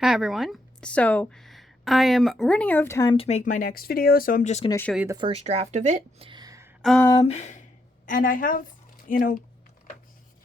Hi everyone. So I am running out of time to make my next video, so I'm just going to show you the first draft of it. And I have,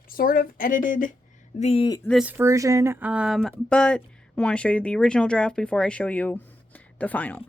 sort of edited this version, but I want to show you the original draft before I show you the final.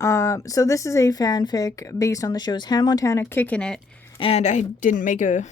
So this is a fanfic based on the shows Hannah Montana, Kickin' It, and I didn't make a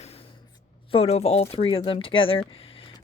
photo of all three of them together.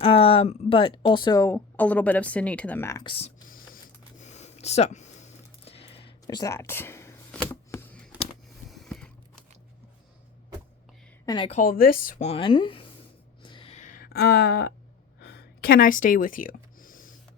But also a little bit of Sydney to the max. So, there's that. And I call this one, Can I Stay With You?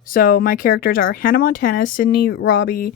So, my characters are Hannah Montana, Sydney, Robbie,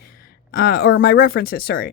or my references, sorry.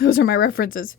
Those are my references.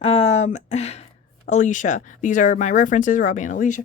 Alicia. These are my references, Robbie and Alicia.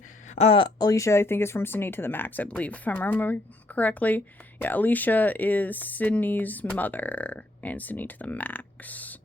Alicia, I think, is from Sydney to the Max, I believe, if I remember correctly. Yeah, Alicia is Sydney's mother and Sydney to the Max.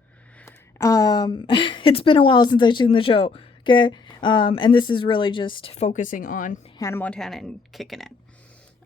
It's been a while since I've seen the show, okay? And this is really just focusing on Hannah Montana and Kickin' It.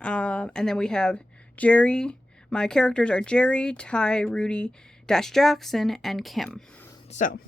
And then we have Jerry. My characters are Jerry, Ty, Rudy, Jackson, and Kim. So,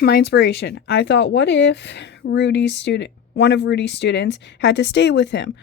my inspiration. I thought, what if one of Rudy's students had to stay with him,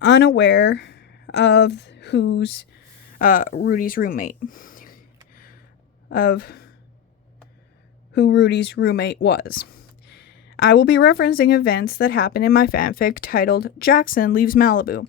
unaware of who's Rudy's roommate, of who Rudy's roommate was. I will be referencing events that happen in my fanfic titled Jackson Leaves Malibu,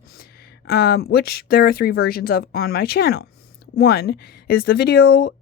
which there are 3 versions of on my channel. One is the video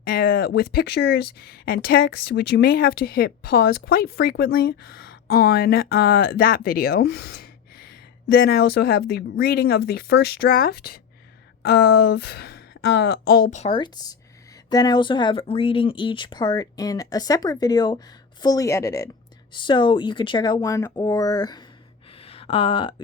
with pictures and text, which you may have to hit pause quite frequently on that video. Then I also have the reading of the first draft of all parts. Then I also have reading each part in a separate video, fully edited. So you could check out one or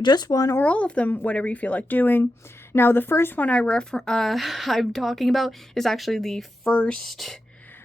just one or all of them, whatever you feel like doing. Now, the first one I'm talking about is actually the first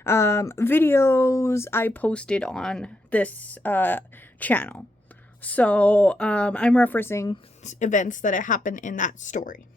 videos I posted on this channel. So, I'm referencing events that happen in that story.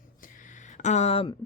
If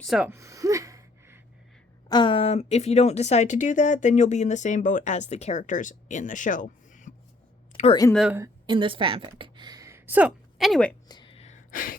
you don't decide to do that, then you'll be in the same boat as the characters in the show. Or in this fanfic. So, anyway.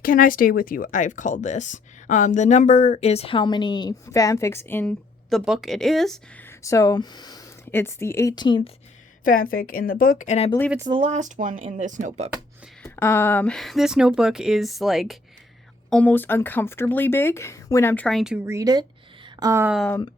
Can I Stay With You? I've called this. The number is how many fanfics in the book it is. So, it's the 18th fanfic in the book, and I believe it's the last one in this notebook. This notebook is, like, almost uncomfortably big when I'm trying to read it.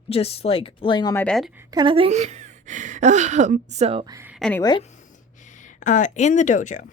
Just, like, laying on my bed kind of thing. So, anyway. In the dojo.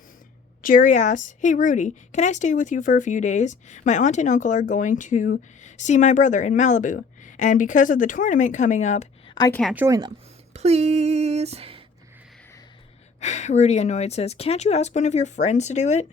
Jerry asks, "Hey Rudy, can I stay with you for a few days? My aunt and uncle are going to see my brother in Malibu, and because of the tournament coming up, I can't join them. Please?" Rudy, annoyed, says, "Can't you ask one of your friends to do it?"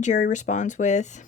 Jerry responds with,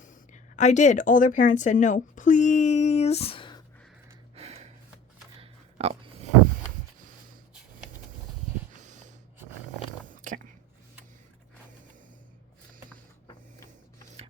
"I did. All their parents said no. Please?" Oh. Okay.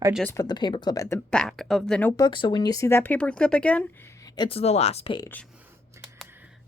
I just put the paperclip at the back of the notebook, so when you see that paperclip again, it's the last page.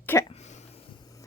Okay.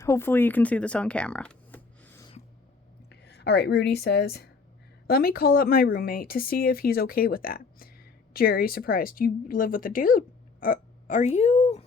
Hopefully you can see this on camera. Alright, Rudy says, "Let me call up my roommate to see if he's okay with that." Jerry, surprised, "You live with a dude? Are you?"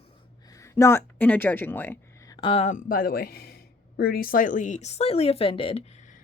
Not in a judging way, by the way. Rudy, slightly offended.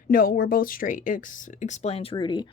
"No, we're both straight," explains Rudy.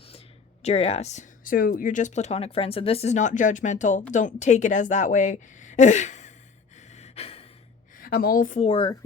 Jerry asks, "So you're just platonic friends, and this is not judgmental. Don't take it as that way." I'm all for,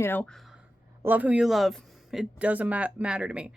love who you love. It doesn't matter to me.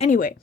Anyway,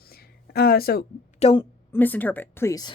so don't misinterpret, please.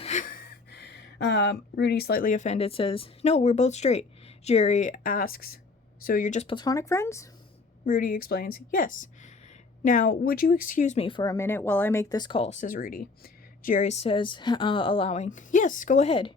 Rudy, slightly offended, says, "No, we're both straight." Jerry asks, "So you're just platonic friends?" Rudy explains, "Yes." "Now, would you excuse me for a minute while I make this call?" says Rudy. Jerry says, allowing, "Yes, go ahead."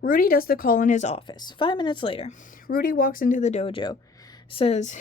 Rudy does the call in his office. 5 minutes later, Rudy walks into the dojo, says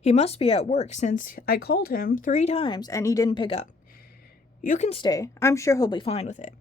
he must be at work since I called him 3 times and he didn't pick up. "You can stay. I'm sure he'll be fine with it."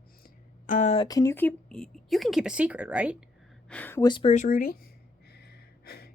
You can keep a secret, right? Whispers Rudy.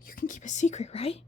You can keep a secret, right?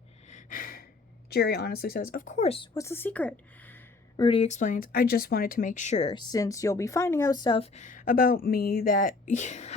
Jerry honestly says, of course, what's the secret? Rudy explains, I just wanted to make sure, since you'll be finding out stuff about me that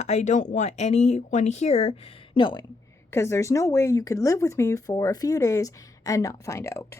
I don't want anyone here knowing, because there's no way you could live with me for a few days and not find out.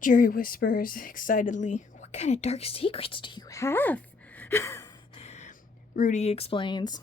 Jerry whispers excitedly, what kind of dark secrets do you have? Rudy explains.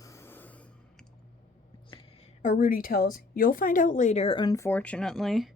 Or Rudy tells, you'll find out later, unfortunately.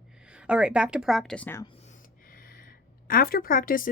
Alright, back to practice now. After practice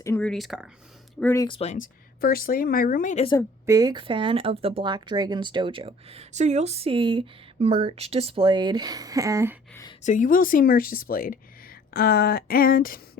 in Rudy's car. Rudy explains, firstly, my roommate is a big fan of the Black Dragons dojo. So you'll see merch displayed. And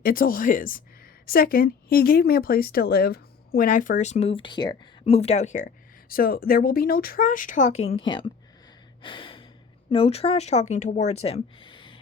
it's all his. Second, he gave me a place to live when I first moved out here. So there will be no trash talking him. No trash talking towards him.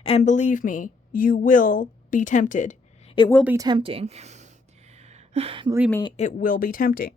And believe me, you will be tempted. It will be tempting. Believe me, it will be tempting.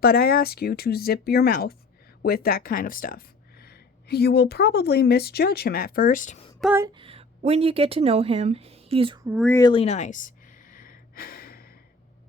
But I ask you to zip your mouth with that kind of stuff. You will probably misjudge him at first, but when you get to know him, he's really nice.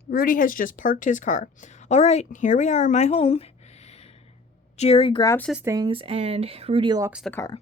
Rudy has just parked his car. All right, here we are, my home. Jerry grabs his things and Rudy locks the car.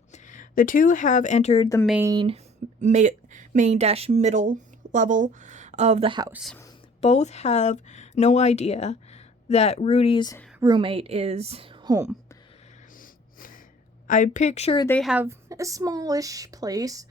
The two have entered the main middle level of the house. Both have no idea that Rudy's roommate is home. I picture they have a smallish place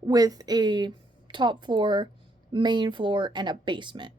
with a top floor, main floor, and a basement.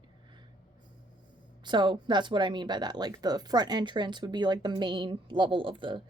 So that's what I mean by that. Like the front entrance would be like the main level of the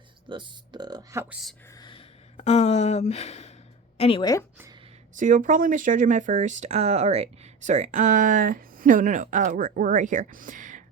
house. Anyway, so you'll probably misjudge him at first. Alright. Sorry. No. We're right here.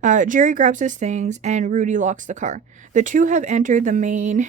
Jerry grabs his things and Rudy locks the car. The two have entered the main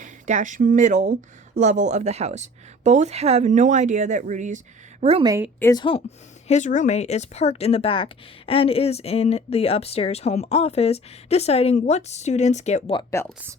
middle level of the house. Both have no idea that Rudy's roommate is home. His roommate is parked in the back and is in the upstairs home office deciding what students get what belts.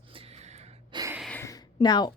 Now,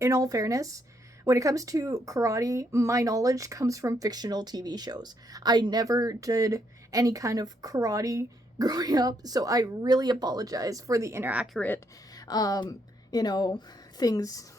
in all fairness, when it comes to karate, my knowledge comes from fictional TV shows. I never did any kind of karate growing up, so I really apologize for the inaccurate, things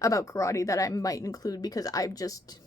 about karate that I might include because I'm just,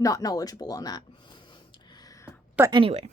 not knowledgeable on that. But anyway,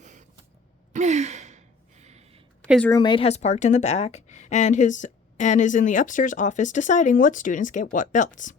his roommate has parked in the back and is in the upstairs office deciding what students get what belts.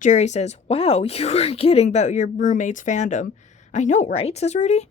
Jerry says, wow, you are kidding about your roommate's fandom. I know, right? Says Rudy.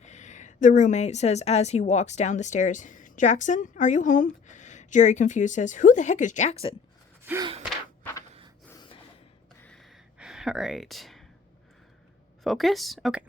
The roommate says as he walks down the stairs, Jackson, are you home? Jerry, confused, says, who the heck is Jackson? All right. Focus? Okay.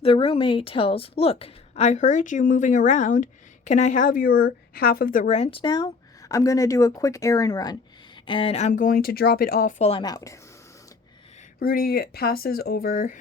The roommate tells, look, I heard you moving around. Can I have your half of the rent now? I'm going to do a quick errand run, and I'm going to drop it off while I'm out. Rudy passes over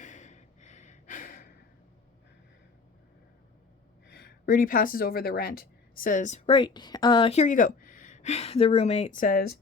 the rent, says, right, here you go. The roommate says,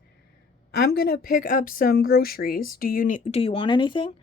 I'm going to pick up some groceries. Do you want anything?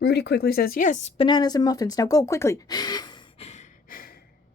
Rudy quickly says, yes, bananas and muffins. Now go quickly.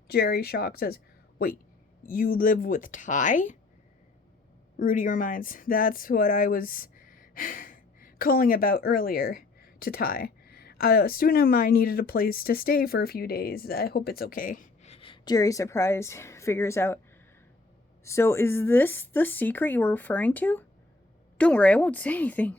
Jerry, shocked, says, wait, you live with Ty? Rudy reminds, that's what I was calling about earlier to Ty. A student of mine needed a place to stay for a few days. I hope it's okay. Jerry, surprised, figures out, so is this the secret you were referring to? Don't worry, I won't say anything.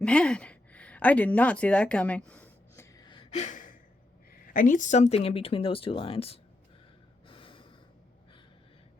Man, I did not see that coming. I need something in between those two lines.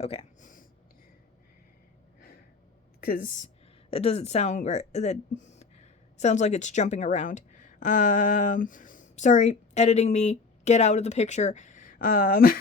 Okay. Because that doesn't sound right. That sounds like it's jumping around. Sorry, editing me. Get out of the picture. Alright.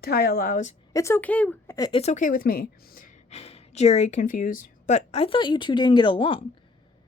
Ty allows. It's okay with me. Jerry, confused. But I thought you two didn't get along.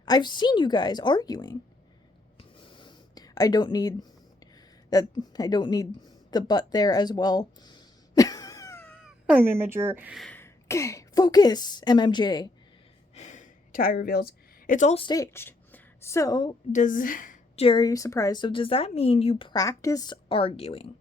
I've seen you guys arguing. I don't need That I don't need the but there as well. I'm immature. Okay, focus, MMJ. Ty reveals, it's all staged. So, Jerry surprised, so does that mean you practice arguing?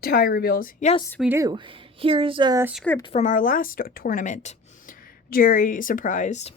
Ty reveals, yes, we do. Here's a script from our last tournament. Jerry surprised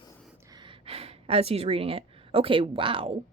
as he's reading it. Okay, wow.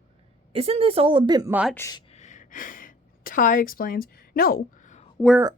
Isn't this all a bit much? Ty explains, no, we're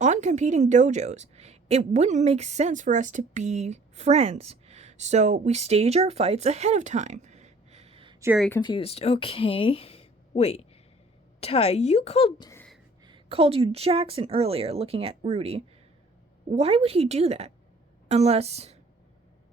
on competing dojos. It wouldn't make sense for us to be friends, so we stage our fights ahead of time. Jerry confused. Okay, wait, Ty, you called you Jackson earlier, looking at Rudy. Why would he do that? Unless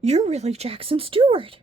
you're really Jackson Stewart.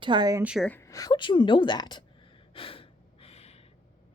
Ty unsure. How'd you know that?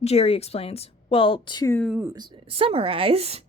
Jerry explains. Well, to summarize,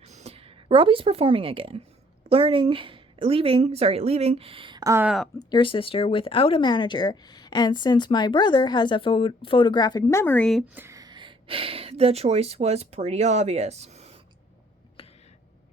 Robbie's performing again. Leaving your sister without a manager, and since my brother has a photographic memory, the choice was pretty obvious.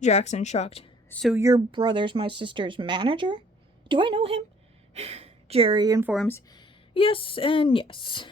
Jackson shocked. So your brother's my sister's manager? Do I know him? Jerry informs. Yes and yes.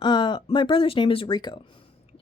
My brother's name is Rico.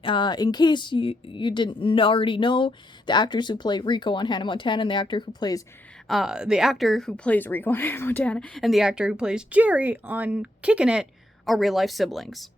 In case you didn't already know, the actors who play Rico on Hannah Montana and the actor who plays Rico on Hannah Montana and the actor who plays Jerry on Kickin' It are real life siblings.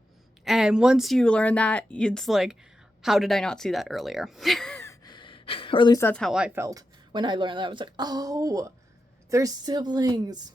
And once you learn that, it's like, how did I not see that earlier? Or at least that's how I felt when I learned that. I was like, oh, they're siblings.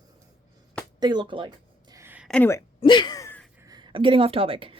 They look alike. Anyway, I'm getting off topic.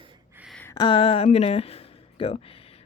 I'm gonna go.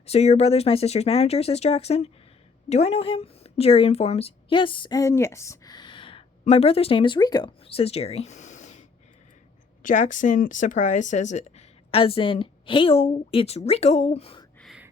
So your brother's my sister's manager, says Jackson. Do I know him? Jerry informs. Yes and yes. My brother's name is Rico, says Jerry. Jackson, surprised, says it as in, hey-o, it's Rico.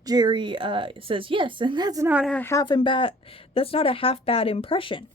Jerry says yes, and that's not a half bad impression.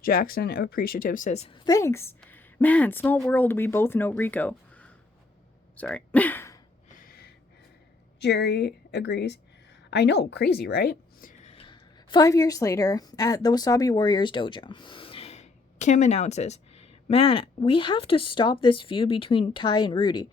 Jackson, appreciative, says, thanks. Man, small world, we both know Rico. Sorry. Jerry agrees. I know, crazy, right? 5 years later, at the Wasabi Warriors dojo, Kim announces, man, we have to stop this feud between Ty and Rudy.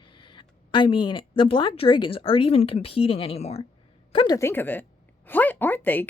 I mean, the Black Dragons aren't even competing anymore. Come to think of it, why aren't they?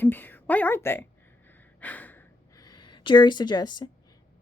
Jerry suggests,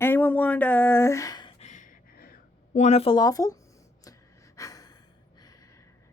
anyone want a falafel?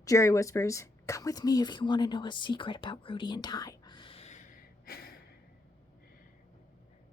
Jerry whispers, come with me if you want to know a secret about Rudy and Ty.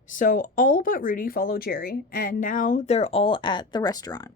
So all but Rudy follow Jerry, and now they're all at the restaurant.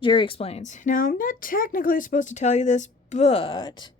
Jerry explains, now I'm not technically supposed to tell you this, but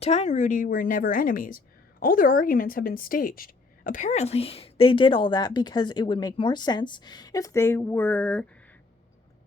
Ty and Rudy were never enemies. All their arguments have been staged. Apparently, they did all that because it would make more sense if they were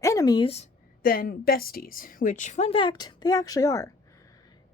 enemies than besties, which, fun fact, they actually are.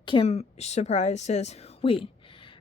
Kim, surprised, says, wait,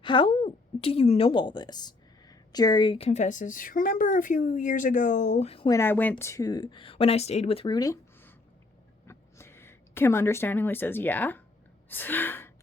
how do you know all this? Jerry confesses, remember a few years ago when I stayed with Rudy? Kim understandingly says, yeah.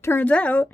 Turns out,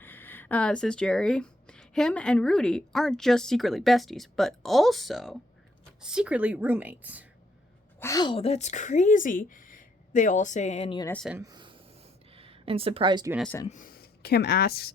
says Jerry, him and Rudy aren't just secretly besties, but also secretly roommates. Wow, that's crazy, they all say in unison. In surprised unison. Kim asks,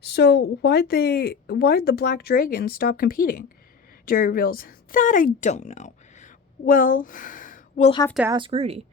so why'd the Black Dragons stop competing? Jerry reveals, that I don't know. Well, we'll have to ask Rudy.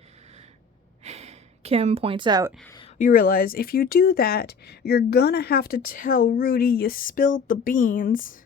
Kim points out, you realize if you do that, you're gonna have to tell Rudy you spilled the beans.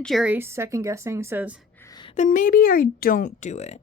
Jerry, second guessing, says, then maybe I don't do it.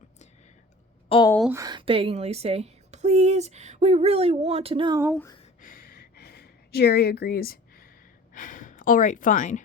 All beggingly say, please, we really want to know. Jerry agrees. All right, fine.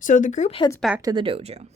So the group heads back to the dojo.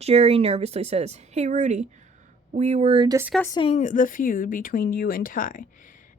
Jerry nervously says, hey, Rudy, we were discussing the feud between you and Ty,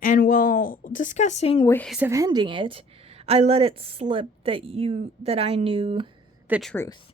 and while discussing ways of ending it, I let it slip that I knew the truth.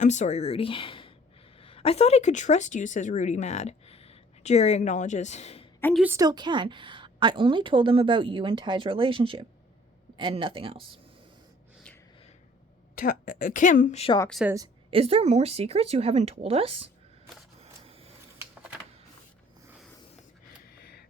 I'm sorry, Rudy. I thought I could trust you, says Rudy, mad. Jerry acknowledges, and you still can. I only told them about you and Ty's relationship, and nothing else. Kim, shocked, says, is there more secrets you haven't told us?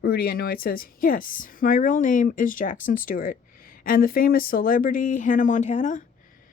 Rudy, annoyed, says, yes, my real name is Jackson Stewart, and the famous celebrity Hannah Montana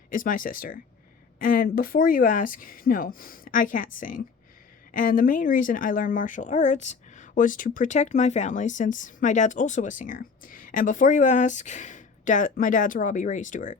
is my sister. And before you ask, no, I can't sing. And the main reason I learned martial arts was to protect my family, since my dad's also a singer. And before you ask, my dad's Robbie Ray Stewart,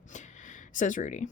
says Rudy.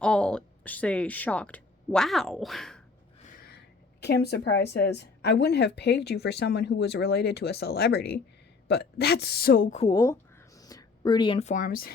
All say shocked, wow. Kim, surprised, says, I wouldn't have pegged you for someone who was related to a celebrity, but that's so cool. Rudy informs,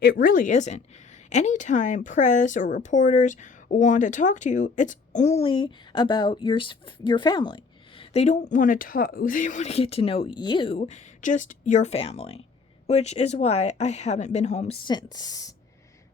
it really isn't. Anytime press or reporters want to talk to you, it's only about your family. They don't want to talk, they want to get to know you, just your family. Which is why I haven't been home since.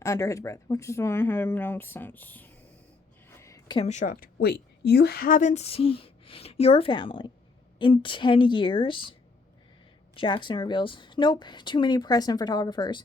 Under his breath. Which is why I haven't been home since. Kim, shocked. Wait, you haven't seen your family in 10 years? Jackson reveals, nope, too many press and photographers.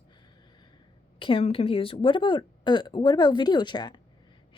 Kim, confused, what about video chat?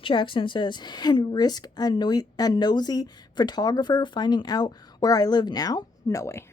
Jackson says, and risk a nosy photographer finding out where I live now? No way.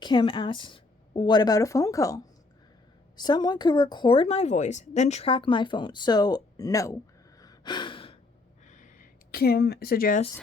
Kim asks, what about a phone call? Someone could record my voice, then track my phone, so no. Kim suggests,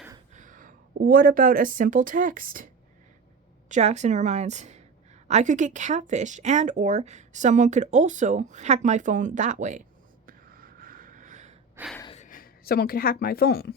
what about a simple text? Jackson reminds, I could get catfished, and or someone could also hack my phone that way. Someone could hack my phone.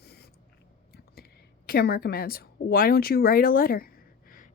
Kim recommends, why don't you write a letter?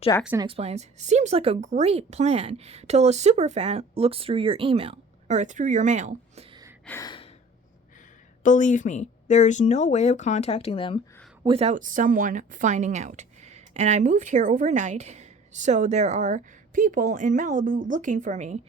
Jackson explains, seems like a great plan till a superfan looks through your email, or through your mail. Believe me, there is no way of contacting them without someone finding out. And I moved here overnight, so there are people in Malibu looking for me.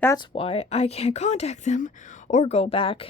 That's why I can't contact them or go back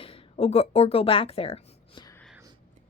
there.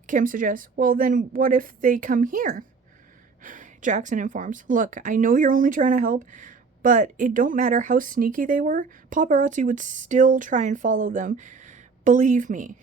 Kim suggests, well then what if they come here? Jackson informs, look, I know you're only trying to help, but it don't matter how sneaky they were, paparazzi would still try and follow them. Believe me.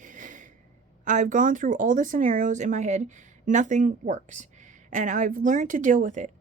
I've gone through all the scenarios in my head. Nothing works. And I've learned to deal with it.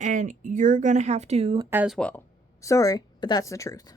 And you're gonna have to as well. Sorry, but that's the truth.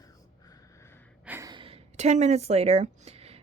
10 minutes later,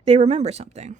they remember something.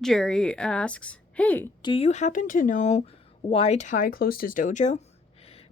Jerry asks, hey, do you happen to know why Ty closed his dojo?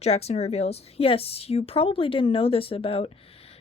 Jackson reveals, yes, you probably didn't know this about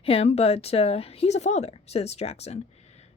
him, but he's a father, says Jackson.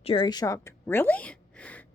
Jerry, shocked, really?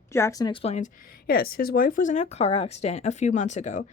Jackson explains, yes, his wife was in a car accident a few months ago.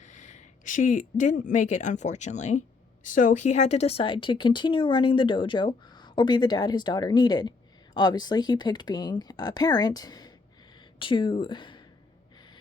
She didn't make it, unfortunately, so he had to decide to continue running the dojo or be the dad his daughter needed. Obviously, he picked being a parent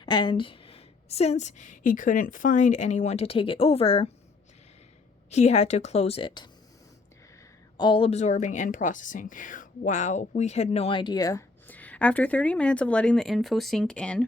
and since he couldn't find anyone to take it over, he had to close it. All absorbing and processing. Wow, we had no idea. After 30 minutes of letting the info sink in,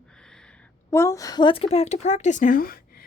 well, let's get back to practice now.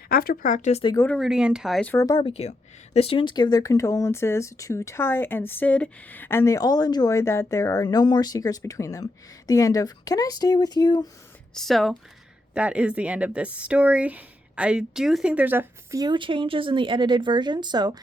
After practice, they go to Rudy and Ty's for a barbecue. The students give their condolences to Ty and Sid, and they all enjoy that there are no more secrets between them. The end of, can I stay with you? So, that is the end of this story. I do think there's a few changes in the edited version, so,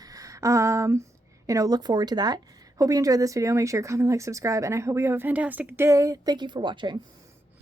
look forward to that. Hope you enjoyed this video. Make sure to comment, like, subscribe, and I hope you have a fantastic day. Thank you for watching.